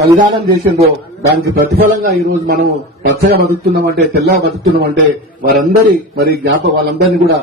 బలిదానం చేసిందో దానికి ప్రతిఫలంగా ఈ రోజు మనం పచ్చగా బతుకుతున్నామంటే తెల్లగా బతుకుతున్నామంటే వాళ్ళందరినీ కూడా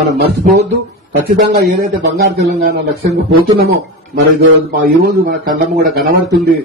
మనం మర్చిపోవద్దు. ఖచ్చితంగా ఏదైతే బంగారు తెలంగాణ లక్ష్యంగా పోతున్నామో ఈ రోజు మన కళ్ళము కూడా కనబడుతుంది.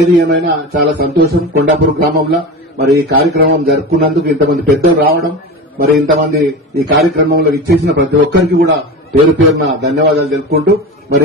ఏది ఏమైనా చాలా సంతోషం. కొండాపూర్ గ్రామంలో ఈ కార్యక్రమం జరుపుకున్నందుకు ఇంతమంది పెద్దలు రావడం, ఇంతమంది ఈ కార్యక్రమంలో ఇచ్చేసిన ప్రతి ఒక్కరికి కూడా పేరు పేరున ధన్యవాదాలు తెలుపుకుంటూ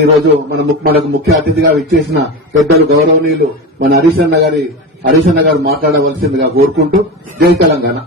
ఈ రోజు మనకు ముఖ్య అతిథిగా ఇచ్చేసిన పెద్దలు గౌరవనీయులు మన హరీష్ అన్న గారు మాట్లాడవలసిందిగా కోరుకుంటూ జై తెలంగాణ.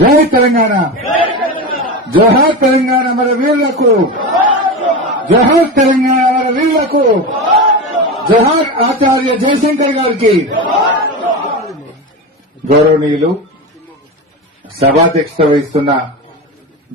జై తెలంగాణ, జోహార్ తెలంగాణ మన వీరులకు, జోహార్ తెలంగాణ మన వీరులకు, జోహార్ ఆచార్య జయశంకర్ గారికి. గౌరవనీయులు సభాధ్యక్షత వహిస్తున్న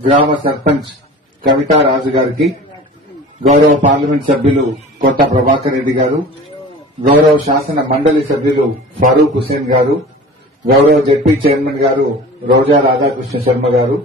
గ్రామ సర్పంచ్ కవితా రాజు గారికి, గౌరవ పార్లమెంట్ సభ్యులు కొత్త ప్రభాకర్ రెడ్డి గారు, గౌరవ శాసన మండలి సభ్యులు ఫారూక్ హుసేన్ గారు, గౌరవ జెడ్పీ చైర్మన్ గారు రోజా రాధాకృష్ణ శర్మ గారు,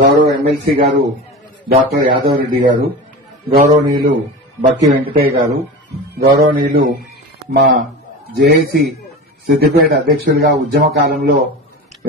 గౌరవ ఎమ్మెల్సీ గారు డాక్టర్ యాదవ్ రెడ్డి గారు, గౌరవనీయులు బక్కి వెంకటయ్య గారు, గౌరవనీయులు మా జేఏసీ సిద్దిపేట అధ్యక్షులుగా ఉద్యమ కాలంలో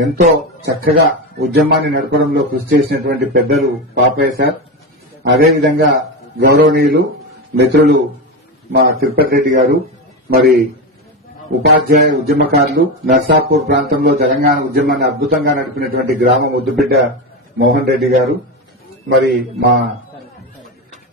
ఎంతో చక్కగా ఉద్యమాన్ని నడపడంలో కృషి చేసినటువంటి పెద్దలు పాపయ్య సార్, అదేవిధంగా గౌరవనీయులు మిత్రులు మా తిరుపతి రెడ్డి గారు, ఉపాధ్యాయ ఉద్యమకారులు, నర్సాపూర్ ప్రాంతంలో తెలంగాణ ఉద్యమాన్ని అద్భుతంగా నడిపినటువంటి గ్రామం ముద్దుబిడ్డ మోహన్ రెడ్డి గారు, మా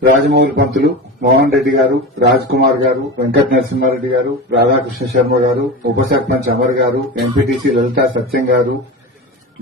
రాజమౌళి పంతులు మోహన్ రెడ్డి గారు, రాజ్ కుమార్ గారు, వెంకట నరసింహారెడ్డి గారు, రాధాకృష్ణ శర్మ గారు, ఉప సర్పంచ్ అమర్ గారు, ఎంపీటీసీ లలితా సత్యం గారు,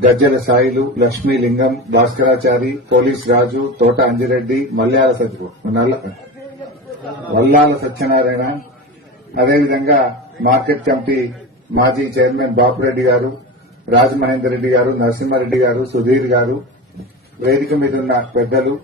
గజ్జల సాయిలు, లక్ష్మీ లింగం, భాస్కరాచారి, పోలీస్ రాజు, తోట అంజిరెడ్డి, వల్లాల సత్యనారాయణ, అదేవిధంగా మార్కెట్ కమిటీ మాజీ చైర్మన్ బాపురెడ్డి గారు, రాజమహేందర్ రెడ్డి గారు, నరసింహారెడ్డి గారు, సుధీర్ గారు, వేదిక మీద ఉన్న పెద్దలు,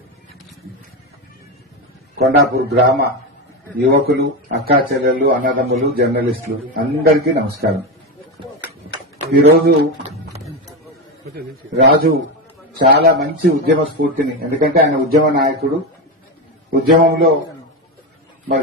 కొండాపూర్ గ్రామ యువకులు, అక్కా చెల్లెళ్లు, అన్నదమ్ములు, జర్నలిస్టులు అందరికీ నమస్కారం. ఈరోజు రాజు చాలా మంచి ఉద్యమ స్ఫూర్తిని, ఎందుకంటే ఆయన ఉద్యమ నాయకుడు. ఉద్యమంలో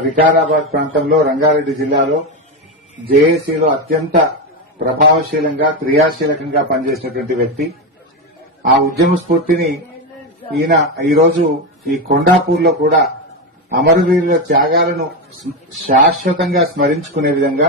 వికారాబాద్ ప్రాంతంలో రంగారెడ్డి జిల్లాలో జేఏసీలో అత్యంత ప్రభావశీలంగా క్రియాశీలకంగా పనిచేసినటువంటి వ్యక్తి. ఆ ఉద్యమ స్ఫూర్తిని ఈయన ఈరోజు ఈ కొండాపూర్లో కూడా అమరవీరుల త్యాగాలను శాశ్వతంగా స్మరించుకునే విధంగా,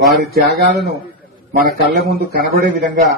వారి త్యాగాలను మన కళ్ల ముందు కనబడే విధంగా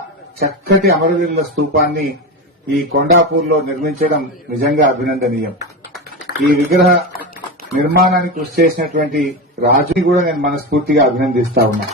చక్కటి అమరవీరుల స్తూపాన్ని ఈ కొండాపూర్లో నిర్మించడం నిజంగా అభినందనీయం. ఈ విగ్రహ నిర్మాణానికి కృషి చేసినటువంటి రాజుని కూడా నేను మనస్ఫూర్తిగా అభినందిస్తా ఉన్నా.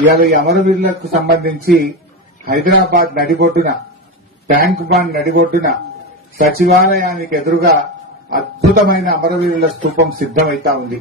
ఇవాళ ఈ అమరవీరులకు సంబంధించి హైదరాబాద్ నడిబొడ్డున, ట్యాంక్ బండ్ నడిబొడ్డున సచివాలయానికి ఎదురుగా అద్భుతమైన అమరవీరుల స్తూపం సిద్దమైతా ఉంది.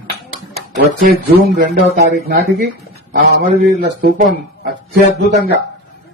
వచ్చే జూన్ 2వ తారీఖు నాటికి ఆ అమరవీరుల స్తూపం అత్యద్భుతంగా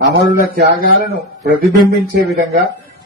అమరుల త్యాగాలను ప్రతిబింబించే విధంగా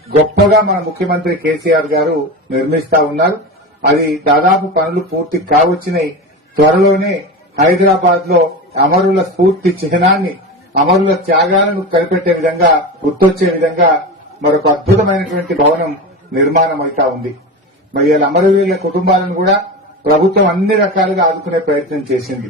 గొప్పగా మన ముఖ్యమంత్రి కేసీఆర్ గారు నిర్మిస్తా ఉన్నారు. అది దాదాపు పనులు పూర్తి కావచ్చినాయి. త్వరలోనే హైదరాబాద్ లో అమరుల స్ఫూర్తి చిహ్నాన్ని, అమరుల త్యాగాలను కనిపెట్టే విధంగా, గుర్తొచ్చే విధంగా మరొక అద్భుతమైనటువంటి భవనం నిర్మాణం అవుతా ఉంది. అమరవీరుల కుటుంబాలను కూడా ప్రభుత్వం అన్ని రకాలుగా ఆదుకునే ప్రయత్నం చేసింది.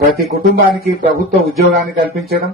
ప్రతి కుటుంబానికి ప్రభుత్వ ఉద్యోగాన్ని కల్పించడం,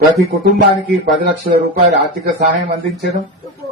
ప్రతి కుటుంబానికి 10 లక్షల రూపాయల ఆర్థిక సహాయం అందించడం,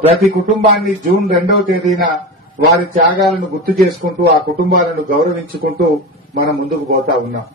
ప్రతి కుటుంబాన్ని జూన్ 2వ తేదీన వారి త్యాగాలను గుర్తు చేసుకుంటూ, ఆ కుటుంబాలను గౌరవించుకుంటూ మనం ముందుకు పోతా ఉన్నాం.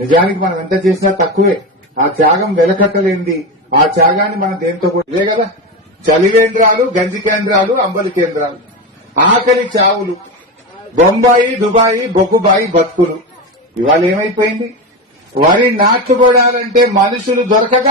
నిజానికి మనం ఎంత చేసినా తక్కువే. ఆ త్యాగం వెలకట్టలేంది. ఆ త్యాగాన్ని మనం దేంతో కూడా ఇదే కదా, చలి కేంద్రాలు, గంజి కేంద్రాలు, అంబలి కేంద్రాలు, ఆకలి చావులు, బొంబాయి, దుబాయి, బొగ్గుబాయి బతుకులు. ఇవాళ ఏమైపోయింది? వరి నాటుకోవడాలంటే మనుషులు దొరకక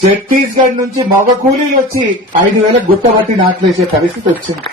ఛత్తీస్గఢ్ నుంచి మగ కూలీలు వచ్చి 5,000 గుట్టబట్టి నాట్లేసే పరిస్థితి వచ్చింది.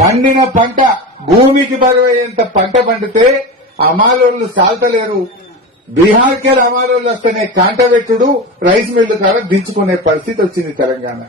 పండిన పంట భూమికి బరువయ్యేంత పంట పండితే అమాలోళ్లు సాల్తలేరు. బీహార్కి అమాలోళ్లు వస్తేనే కాంటవెట్టుడు, రైస్ మిల్లు కాడ దించుకునే పరిస్థితి వచ్చింది తెలంగాణ.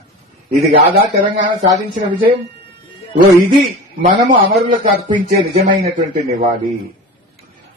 ఇది కాదా తెలంగాణ సాధించిన విజయం? ఇది మనము అమరులకు అర్పించే నిజమైనటువంటి నివాళి.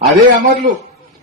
అదే అమరులు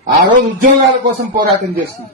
ఆ రోజు ఉద్యోగాల కోసం పోరాటం చేస్తుంది.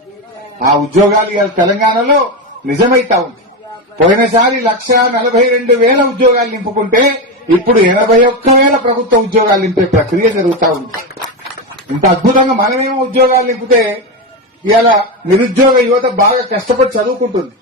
ఆ ఉద్యోగాలు ఇవాళ తెలంగాణలో నిజమైతా ఉంది. పోయినసారి 1,42,000 ఉద్యోగాలు నింపుకుంటే ఇప్పుడు 81,000 ప్రభుత్వ ఉద్యోగాలు నింపే ప్రక్రియ జరుగుతా ఉంది. ఇంత అద్భుతంగా మనమేమో ఉద్యోగాలు నింపితే ఇలా నిరుద్యోగ యువత బాగా కష్టపడి చదువుకుంటుంది,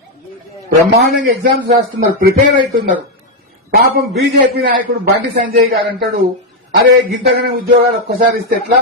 బ్రహ్మాండంగా ఎగ్జామ్స్ రాస్తున్నారు, ప్రిపేర్ అవుతున్నారు. పాపం బీజేపీ నాయకుడు బండి సంజయ్ గారు అంటాడు, అరే గింతగానే ఉద్యోగాలు ఒక్కసారి ఇస్తే ఎట్లా,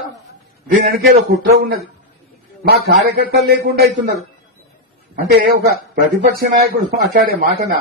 దీని వెనకేదో కుట్ర ఉన్నది, మా కార్యకర్తలు లేకుండా అవుతున్నారు. అంటే ఒక ప్రతిపక్ష నాయకుడు మాట్లాడే మాటనా,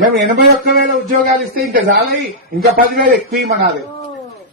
మేము 81,000 ఉద్యోగాలు ఇస్తే ఇంకా చాలయి, ఇంకా 10,000 ఎక్కువ ఇవ్వనాలి.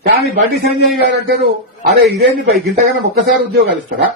కానీ బండి సంజయ్ గారు అంటారు, అరే ఇదేంది పై గింతగానం ఒక్కసారి ఉద్యోగాలు ఇస్తారా,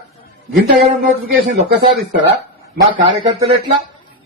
గింతగానం నోటిఫికేషన్లు ఒక్కసారి ఇస్తారా, మా కార్యకర్తలు ఎట్లా,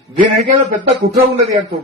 దీని వెనకేదో పెద్ద కుట్ర ఉన్నది అంటూ.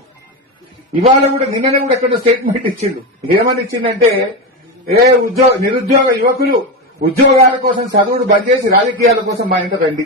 ఇవాళ కూడా నిన్ననే కూడా ఎక్కడ స్టేట్మెంట్ ఇచ్చిండు. ఏమని ఇచ్చిందంటే, నిరుద్యోగ యువకులు ఉద్యోగాల కోసం చదువుడు బంద్ చేసి రాజకీయాల కోసం మా ఇంట రండి.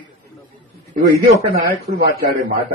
ఇది ఒక నాయకుడు మాట్లాడే మాట.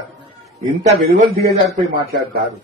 ఇంత విలువలు దిగజారిపోయి మాట్లాడతారు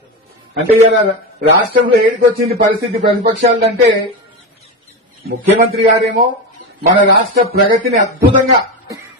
అంటే ఇలా రాష్ట్రంలో ఏడికొచ్చింది పరిస్థితి ప్రతిపక్షాలంటే, ముఖ్యమంత్రి గారేమో మన రాష్ట్ర ప్రగతిని అద్భుతంగా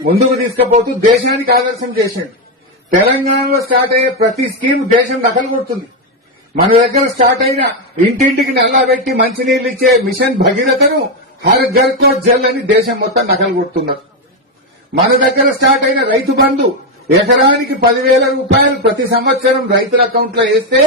ముందుకు తీసుకుపోతూ దేశానికి ఆదర్శం చేసిండు. తెలంగాణలో స్టార్ట్ అయ్యే ప్రతి స్కీమ్ దేశం నకలు కొడుతుంది. మన దగ్గర స్టార్ట్ అయిన ఇంటింటికి నల్లాబెట్టి మంచినీళ్లు ఇచ్చే మిషన్ భగీరథను హర్ ఘర్ కో జల్ అని దేశం మొత్తం నకలు కొడుతున్నారు. మన దగ్గర స్టార్ట్ అయిన రైతు బంధు ఎకరానికి 10,000 రూపాయలు ప్రతి సంవత్సరం రైతుల అకౌంట్ లో వేస్తే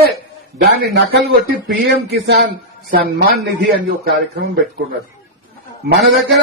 దాన్ని నకలు కొట్టి పీఎం కిసాన్ సన్మాన్ నిధి అని ఒక కార్యక్రమం పెట్టుకున్నారు. మన దగ్గర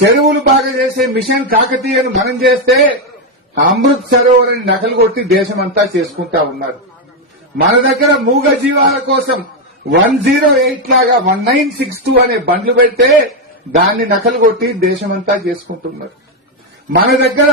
చెరువులు బాగా చేసే మిషన్ కాకతీయను మనం చేస్తే అమృత్ సరోవర్ అని నకలు కొట్టి దేశమంతా చేసుకుంటా ఉన్నారు. మన దగ్గర మూగ జీవాల కోసం 108 లాగా 1962 అనే బండ్లు పెడితే దాన్ని నకలు కొట్టి దేశమంతా చేసుకుంటున్నారు. మన దగ్గర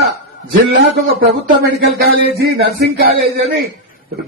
జిల్లాకు ఒక ప్రభుత్వ మెడికల్ కాలేజీ, నర్సింగ్ కాలేజీ అని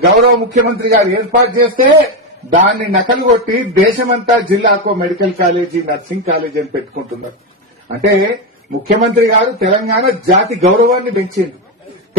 గౌరవ ముఖ్యమంత్రి గారు ఏర్పాటు చేస్తే దాన్ని నకలు కొట్టి దేశమంతా జిల్లాకు మెడికల్ కాలేజీ, నర్సింగ్ కాలేజీ అని పెట్టుకుంటున్నారు. అంటే ముఖ్యమంత్రి గారు తెలంగాణ జాతి గౌరవాన్ని పెంచింది.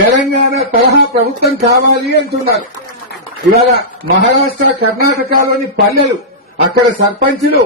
తెలంగాణ తరహా ప్రభుత్వం కావాలి అంటున్నారు. ఇవాళ మహారాష్ట్ర, కర్ణాటకలోని పల్లెలు, అక్కడ సర్పంచులు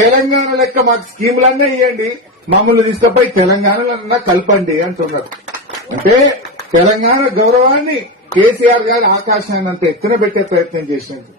తెలంగాణ లెక్క మాకు స్కీములన్నీ ఇవ్వండి, మమ్మల్ని తీసుకుపోయి తెలంగాణలో కలపండి అంటున్నారు. అంటే తెలంగాణ గౌరవాన్ని కేసీఆర్ గారు ఆకాశాన్ని అంత ఎత్తున పెట్టే ప్రయత్నం చేసినారు.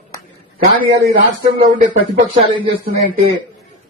కానీ అది రాష్ట్రంలో ఉండే ప్రతిపక్షాలు ఏం చేస్తున్నాయంటే,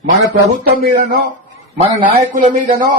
మన ప్రభుత్వం మీదనో మన నాయకుల మీదనో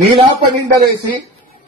నీలాప నిందలేసి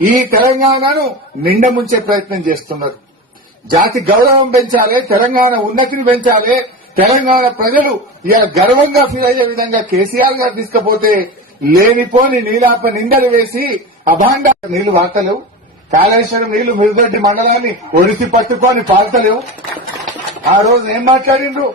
ఈ తెలంగాణను నిండ ముంచే ప్రయత్నం చేస్తున్నారు. జాతి గౌరవం పెంచాలి, తెలంగాణ ఉన్నతిని పెంచాలి, తెలంగాణ ప్రజలు ఇలా గర్వంగా ఫీల్ అయ్యే విధంగా కేసీఆర్ గారు తీసుకపోతే లేనిపోని నీలాప నిందలు వేసి అభాండ నీళ్లు వార్తలేవు. కాళేశ్వరం నీళ్లు మిరుదొడ్డి మండలాన్ని ఒడిసి పట్టుకొని పాల్తలేవు. ఆ రోజు ఏం మాట్లాడిండ్రు,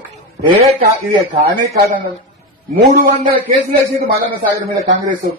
ఇది కానే కాదన్నారు. 300 కేసులు వేసిండ్రు మల్లన్న సాగర్ మీద కాంగ్రెస్.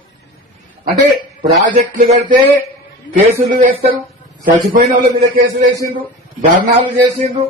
అంటే ప్రాజెక్టులు కడితే కేసులు వేస్తారు, చచ్చిపోయిన వాళ్ళ మీద కేసులు వేసిండ్రు, ధర్నాలు చేసిండ్రు,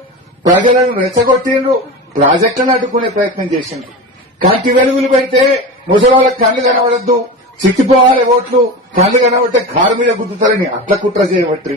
ప్రజలను రెచ్చగొట్టిండ్రు, ప్రాజెక్టులను అడ్డుకునే ప్రయత్నం చేసిండ్రు. కంటి వెలుగులు పెడితే ముసలివాళ్ళకి కళ్లు కనబడద్దు, చిక్కిపోవాలి ఓట్లు, కళ్లు కనబడితే కారు మీద గుద్దుతారని అట్లా కుట్ర చేయబట్టి,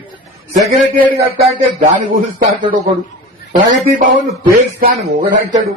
సెక్రటరియట్ కట్టా అంటే దాన్ని ఊహిస్తా అంటాడు ఒకడు, ప్రగతి భవన్ పేర్స్తాను ఒకడంటాడు,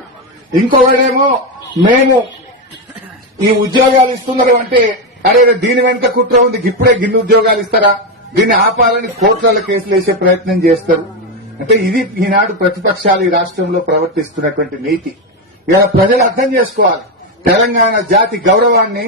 ఇంకొకడేమో మేము ఈ ఉద్యోగాలు ఇస్తున్నారు అంటే అరే దీని వెనుక కుట్ర ఉంది, ఇప్పుడే గిన్ని ఉద్యోగాలు ఇస్తారా, దీన్ని ఆపాలని కోట్ల కేసులు వేసే ప్రయత్నం చేస్తారు. అంటే ఇది ఈనాడు ప్రతిపక్షాలు ఈ రాష్ట్రంలో ప్రవర్తిస్తున్నటువంటి నీతి. ఇలా ప్రజలు అర్థం చేసుకోవాలి. తెలంగాణ జాతి గౌరవాన్ని,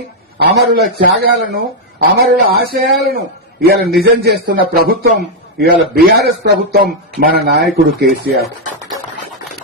అమరుల త్యాగాలను, అమరుల ఆశయాలను ఇవాళ నిజం చేస్తున్న ప్రభుత్వం ఇవాళ బీఆర్ఎస్ ప్రభుత్వం, మన నాయకుడు కేసీఆర్.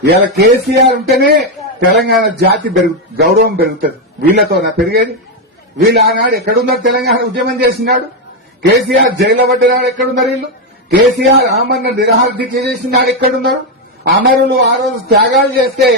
ఇవాళ కేసీఆర్ ఉంటేనే తెలంగాణ జాతి గౌరవం పెరుగుతుంది. వీళ్లతో పెరిగేది. వీళ్ళు ఆనాడు ఎక్కడున్నారు, తెలంగాణ ఉద్యమం చేసినాడు. కేసీఆర్ జైల్లో పడ్డనాడు ఎక్కడున్నారు వీళ్ళు. కేసీఆర్ ఆమరణ నిరాహార దీక్ష చేసినాడు ఎక్కడున్నారు. అమరులు ఆ రోజు త్యాగాలు చేస్తే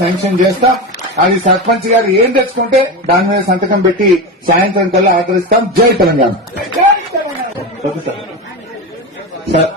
శాంక్షన్ చేస్తాం. అది సర్పంచ్ గారు ఏం తెచ్చుకుంటే దాని మీద సంతకం పెట్టి సాయంత్రం కల్లా ఆదరిస్తాం. జై తెలంగాణ. సార్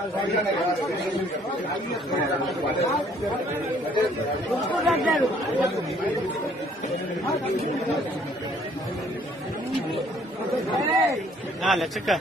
లచ్చక్క